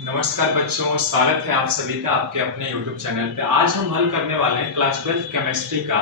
नमस्कार बच्चों, स्वागत है आप सभी का आपके अपने YouTube चैनल पे। आज हम हल करने वाले हैं क्लास 12 केमिस्ट्री का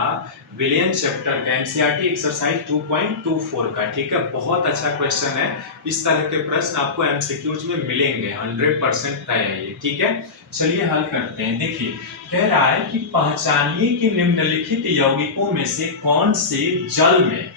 विलियन चैप्टर का एनसीईआरटी एक्सरसाइज 2.24 का। ठीक है, बहुत अच्छा क्वेश्चन है। इस तरह के प्रश्न आपको एमसीक्यूज में मिलेंगे, 100% तय है ये। ठीक है, चलिए हल करते हैं। देखिए, कह रहा है कि पहचानिए कि निम्नलिखित यौगिकों में से कौन से जल में,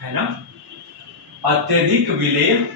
है ना, अत्यधिक विलेय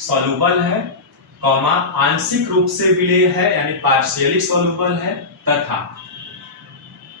सॉल्युबल है, कॉमा आंशिक रूप से विलेय है यानी पार्शियली सॉल्युबल है, तथा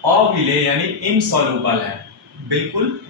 अविलेय यानी इनसॉल्युबल है, बिल्कुल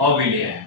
अविलेय है।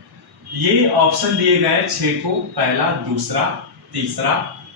ये ऑप्शन दिए गए 6 को, पहला, दूसरा, तीसरा।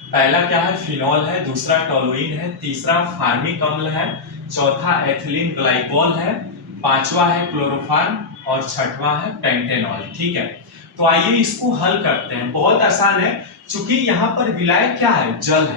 पहला क्या है? फिनॉल है, दूसरा टोलुइन है, तीसरा फार्मिक अम्ल है, चौथा एथिलीन ग्लाइकोल है, पांचवा है क्लोरोफॉर्म और छठवां है पेंटेनॉल। ठीक है, तो आइए इसको हल करते हैं। बहुत आसान है, चूंकि यहाँ पर विलाय क्या है? जल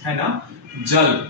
है ना, जल।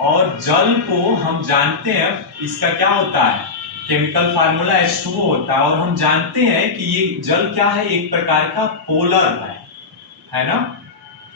और जल को हम जानते हैं इसका क्या होता है, केमिकल फार्मूला H2O होता है। और हम जानते हैं कि ये जल क्या है? एक प्रकार का पोलर है ना,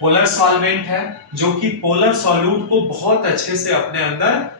पोलर सॉल्वेंट है, जो कि पोलर सॉल्यूट को बहुत अच्छे से अपने अंदर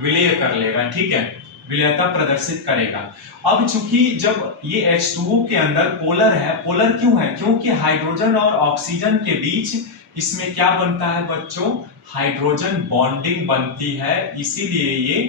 विलय कर लेगा। ठीक है, विलयता प्रदर्शित करेगा। अब चूंकि जब ये H2O के अंदर पोलर है, पोलर क्यों है? क्योंकि हाइड्रोजन और ऑक्सीजन के बीच इसमें क्या बनता है बच्चों? हाइड्रोजन बॉन्डिंग बनती है। इसीलिए ये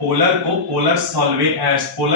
पोलर को पोलर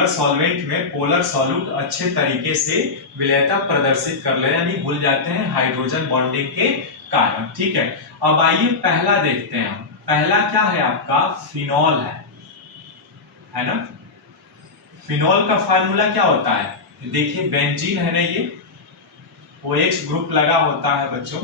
सॉल्वेंट में पोलर सॉल्यूट अच्छे तरीके से विलयता प्रदर्शित कर ले, यानी भूल जाते हैं हाइड्रोजन बॉन्डिंग के कारण। ठीक है, अब आइए पहला देखते हैं। पहला क्या है आपका? फिनॉल है ना। फिनॉल का फार्मूला क्या होता है? देखिए, बेंजीन है ना, ये OH ग्रुप लगा होता है बच्चों,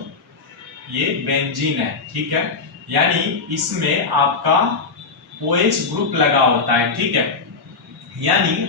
ये बेंजीन है। ठीक है, यानी इसमें आपका OH ग्रुप लगा होता है। ठीक है, यानी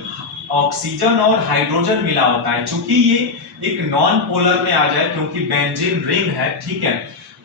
ऑक्सीजन और हाइड्रोजन मिला होता है। चूंकि ये एक नॉन पोलर में आ जाए, क्योंकि बेंजीन रिंग है, ठीक है,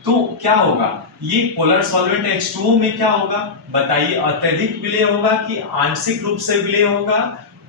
तो क्या होगा? ये पोलर सॉल्वेंट H2O में क्या होगा बताइए? अत्यधिक विलेय होगा कि आंशिक रूप से विलेय होगा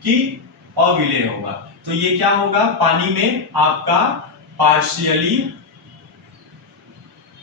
कि अविलेय होगा? तो ये क्या होगा? पानी में आपका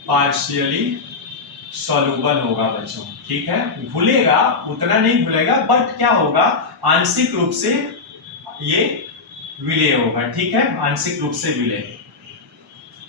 पार्शियली सॉल्युबल होगा बच्चों। ठीक है, घुलेगा, उतना नहीं घुलेगा, बट क्या होगा? आंशिक रूप से ये विलेय होगा। ठीक है, आंशिक रूप से विलेय।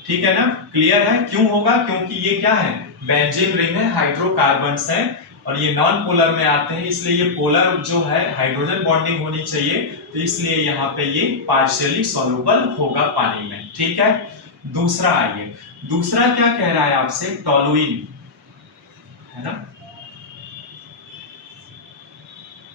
ठीक है ना, क्लियर है? क्यों होगा? क्योंकि ये क्या है? बेंजीन रिंग है, हाइड्रोकार्बन्स है, और ये नॉन पोलर में आते हैं, इसलिए ये पोलर जो है हाइड्रोजन बॉन्डिंग होनी चाहिए, तो इसलिए यहाँ पे ये पार्शियली सॉल्युबल होगा पानी में। ठीक है, दूसरा आइए। दूसरा क्या कह रहा है आपसे? टोलुइन है ना।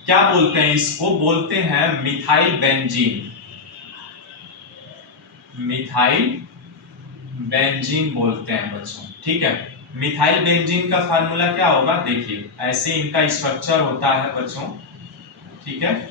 क्या बोलते हैं इसको? बोलते हैं मिथाइल बेंजीन। मिथाइल बेंजीन बोलते हैं बच्चों। ठीक है, मिथाइल बेंजीन का फार्मूला क्या होगा? देखिए, ऐसे इनका स्ट्रक्चर होता है बच्चों। ठीक है,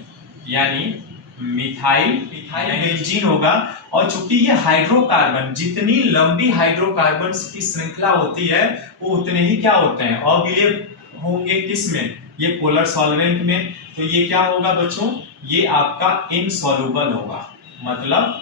यानी मिथाइल बेंजीन होगा। और चूंकि ये हाइड्रोकार्बन, जितनी लंबी हाइड्रोकार्बन की श्रृंखला होती है, वो उतने ही क्या होते हैं? अविलेय होंगे। किसमें? ये पोलर सॉल्वेंट में। तो ये क्या होगा बच्चों? ये आपका इनसॉल्युबल होगा, मतलब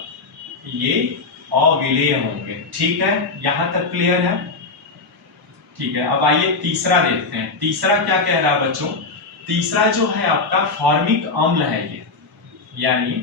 ये अविलेय होंगे। ठीक है, यहां तक क्लियर है? ठीक है, अब आइए तीसरा देखते हैं। तीसरा क्या कह रहा है बच्चों? तीसरा जो है आपका फॉर्मिक अम्ल है, ये यानी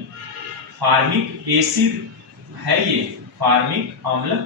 फार्मिक एसिड है, ये फार्मिक अम्ल,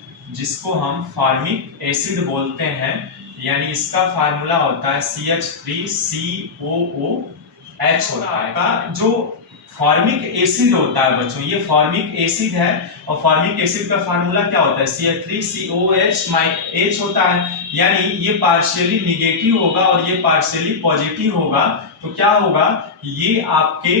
जिसको हम फार्मिक एसिड बोलते हैं। यानी इसका फार्मूला होता है CH3COOH होता है। का जो फॉर्मिक एसिड होता है बच्चों, ये फॉर्मिक एसिड है, और फॉर्मिक एसिड का फार्मूला क्या होता है? CH3COOH होता है। यानी ये पार्शियली निगेटिव होगा और ये पार्शियली पॉजिटिव होगा। तो क्या होगा? ये आपके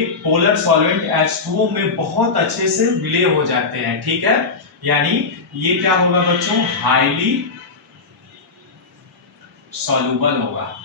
पोलर सॉल्वेंट H2O में बहुत अच्छे से विलय हो जाते हैं। ठीक है, यानी ये क्या होगा बच्चों? हाईली सॉल्युबल होगा।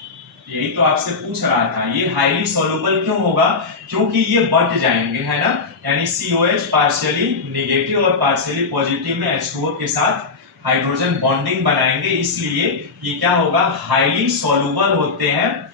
यही तो आपसे पूछ रहा था, ये हाईली सॉल्युबल क्यों होगा? क्योंकि ये बट जाएंगे, है ना, यानी COH पार्शियली नेगेटिव और पार्शियली पॉजिटिव में H2O के साथ हाइड्रोजन बॉन्डिंग बनाएंगे, इसलिए ये क्या होगा? हाईली सॉल्युबल होते हैं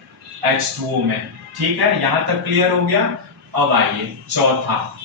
H2O में। ठीक है, यहां तक क्लियर हो गया? अब आइए चौथा,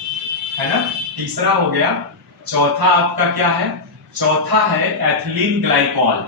है ना, तीसरा हो गया, चौथा आपका क्या है? चौथा है एथिलीन ग्लाइकॉल,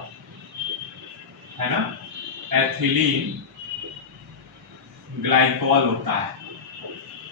है ना, एथिलीन ग्लाइकॉल होता है।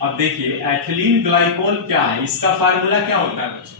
अब देखिए एथिलीन ग्लाइकॉल क्या है, इसका फार्मूला क्या होता है बच्चों,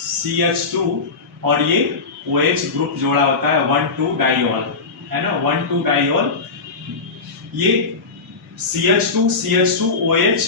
CH2 और ये OH ग्रुप जोड़ा होता है 1,2 डाइऑल, है ना, 1,2 डाइऑल, ये CH2 OH,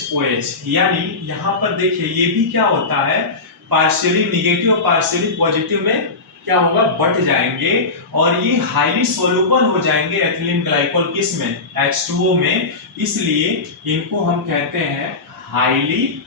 यानी यहां पर देखिए ये भी क्या होता है, पार्शियली निगेटिव और पार्शियली पॉजिटिव में क्या होगा, बढ़ जाएंगे और ये हाईली सोल्यूबल हो जाएंगे एथिलीन ग्लाइकॉल किस में, H2O में, इसलिए इनको हम कहते हैं हाईली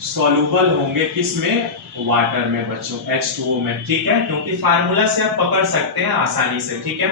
सोल्यूबल होंगे किस में, वाटर में बच्चों, H2O में, ठीक है, क्योंकि फार्मूला से आप पकड़ सकते हैं आसानी से, ठीक है।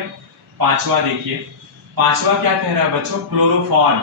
पांचवा देखिए, पांचवा क्या कह रहा है बच्चों, क्लोरोफॉर्म,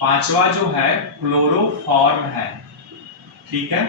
पांचवा जो है क्लोरोफॉर्म है, ठीक है,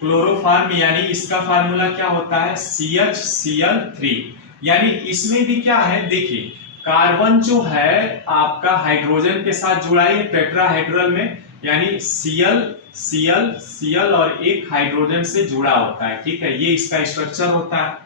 क्लोरोफॉर्म, यानी इसका फार्मूला क्या होता है, CHCl3, यानी इसमें भी क्या है, देखिए कार्बन जो है आपका हाइड्रोजन के साथ जुड़ा है टेट्राहेड्रल में, यानी Cl और एक हाइड्रोजन से जुड़ा होता है, ठीक है, ये इसका स्ट्रक्चर होता है,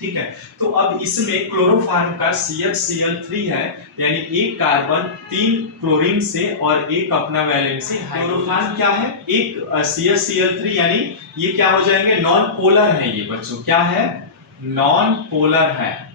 ठीक है। तो अब इसमें क्लोरोफॉर्म का CHCl3 है, यानी एक कार्बन 3 क्लोरीन से और एक अपना वैलेंसी, क्लोरोफॉर्म क्या है, एक CHCl3, यानी ये क्या हो जाएंगे, नॉन पोलर है ये बच्चों, क्या है, नॉन पोलर है,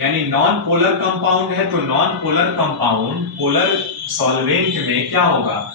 यानी नॉन पोलर कंपाउंड है, तो non polar compound polar solvent में क्या होगा,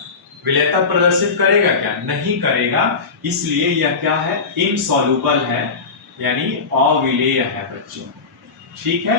विलेयता प्रदर्शित करेगा क्या, नहीं करेगा, इसलिए यह क्या है, इनसॉल्युबल है, यानी अविलेय है बच्चों, ठीक है,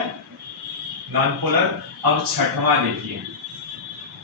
नॉन पोलर। अब छठवां देखिए,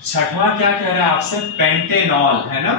छठवां क्या कह रहा है आपसे, पेंटेनॉल, है ना,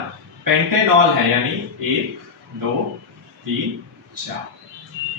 पेंटेनॉल है, यानी 1 2 3 4,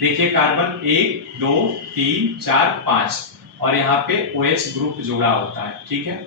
देखिए कार्बन 1 2 3 4 5 और यहाँ पे OH ग्रुप जुड़ा होता है, ठीक है,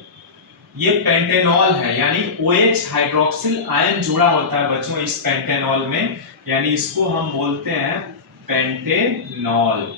ये पेंटेनॉल है, यानी OH हाइड्रोक्सिल आयन जुड़ा होता है बच्चों इस पेंटेनॉल में, यानी इसको हम बोलते हैं पेंटेनॉल,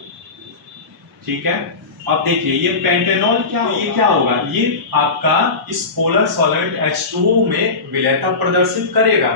ठीक है। अब देखिए ये पेंटेनॉल क्या, ये क्या होगा, ये आपका इस पोलर सॉल्वेंट H2O में विलेयता प्रदर्शित करेगा,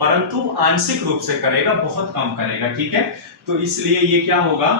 परंतु आंशिक रूप से करेगा, बहुत कम करेगा, ठीक है, तो इसलिए ये क्या होगा,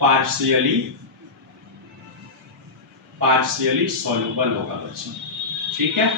पार्शियली सॉल्युबल होगा बच्चों, ठीक है।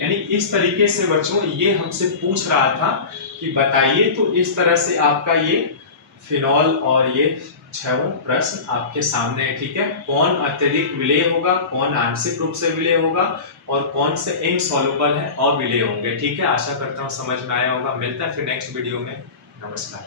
यानी इस तरीके से बच्चों ये हमसे पूछ रहा था कि बताइए, तो इस तरह से आपका ये फिनॉल और ये 6 प्रश्न आपके सामने है, ठीक है, कौन अत्यधिक विलेय होगा, कौन आंशिक रूप से विलेय होगा और कौन से इनसॉल्युबल है और विलेय होंगे, ठीक है। आशा करता हूं समझ में आया होगा, मिलता है फिर नेक्स्ट वीडियो में, नमस्कार।